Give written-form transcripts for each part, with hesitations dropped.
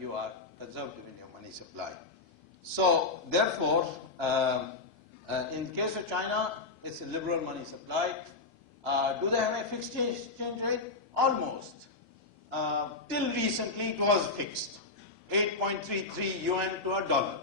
you are conservative in your money supply. So therefore, in the case of China, it's a liberal money supply. Do they have a fixed exchange rate? Almost. Till recently it was fixed, 8.33 yuan to a dollar.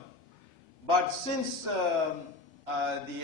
But since the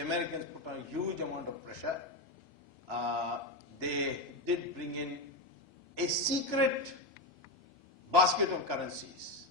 Americans put on a huge amount of pressure, they did bring in a secret basket of currencies.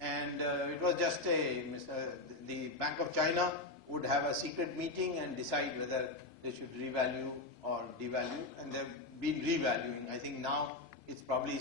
And it was just the Bank of China would have a secret meeting and decide whether they should revalue or devalue, and they've been revaluing. I think now it's probably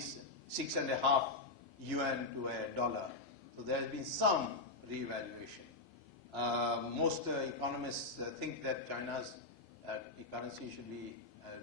6.5 yuan to a dollar. So there has been some revaluation. Most economists think that China's currency should be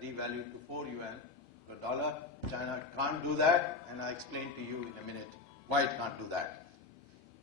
revalued to 4 yuan to a dollar. China can't do that, and I'll explain to you in a minute why it can't do that.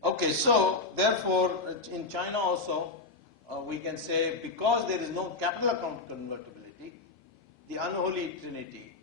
Okay, so therefore in China also we can say, because there is no capital account convertibility, the unholy trinity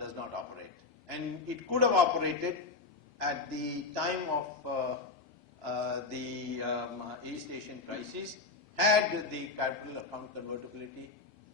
does not operate. And it could have operated at the time of the East Asian crisis had the capital account convertibility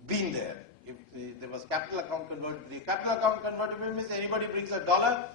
been there. If there was capital account convertibility, capital account convertibility means anybody brings a dollar,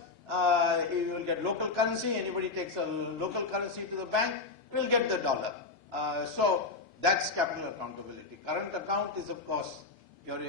you will get local currency. Anybody takes a local currency to the bank, will get the dollar. So that's capital accountability. Current account is, of course, your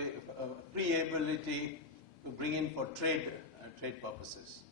free ability to bring in for trade purposes.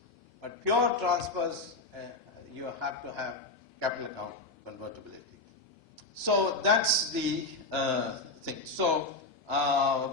But pure transfers, you have to have capital account convertibility. So that's the thing. So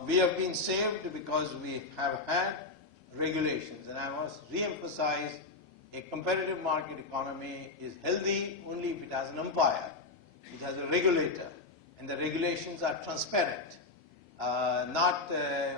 we have been saved because we have had regulations, and I must re-emphasize, a competitive market economy is healthy only if it has an umpire, it has a regulator, and the regulations are transparent, not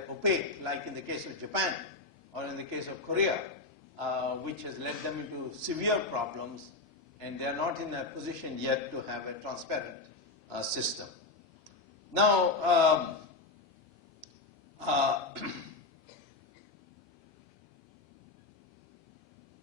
opaque like in the case of Japan or in the case of Korea, which has led them into severe problems, and they are not in a position yet to have a transparent system. Now,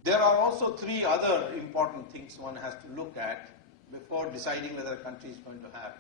there are also three other important things one has to look at before deciding whether a country is going to have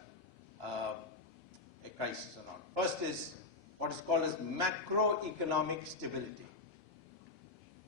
a crisis or not. First is what is called as macroeconomic stability.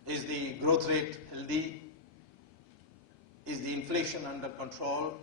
Is the growth rate healthy? Is the inflation under control?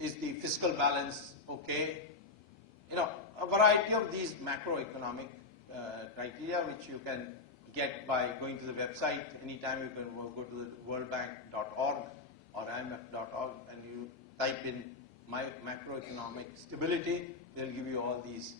Is the fiscal balance okay? You know, a variety of these macroeconomic criteria which you can get by going to the website. Anytime you can go to the worldbank.org or IMF.org and you type in macroeconomic stability, they'll give you all these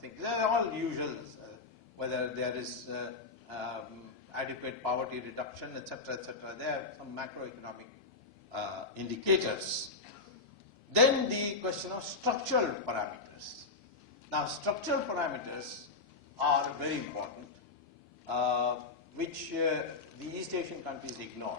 things. They're all usuals, whether there is adequate poverty reduction, etc., etc. There are some macroeconomic indicators. Then the question of structural parameters. Now, structural parameters are very important, which the East Asian countries ignore.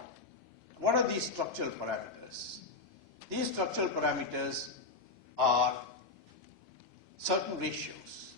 What are these structural parameters? These structural parameters are certain ratios,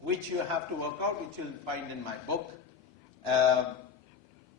which you have to work out, which you'll find in my book.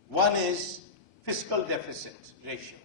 One is fiscal deficit ratio.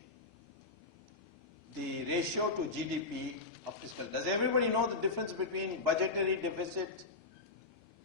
The ratio to GDP of fiscal. Does everybody know the difference between budgetary deficit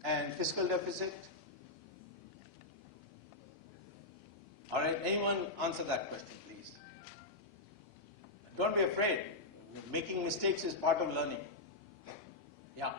and fiscal deficit? All right, anyone answer that question, please? Don't be afraid. Making mistakes is part of learning. Yeah.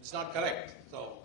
It's not correct. So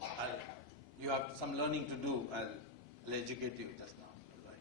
you have some learning to do. I'll educate you just now. Right.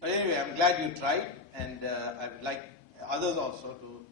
But anyway, I'm glad you tried, and I would like others also to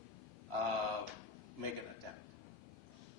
make an attempt.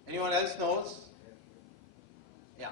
Anyone else knows? Yeah.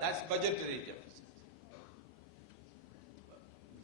That's budgetary deficit.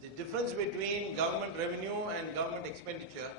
The difference between government revenue and government expenditure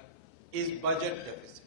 is budget deficit.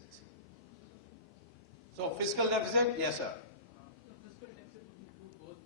So fiscal deficit, yes sir. Fiscal deficit would include both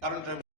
current revenue.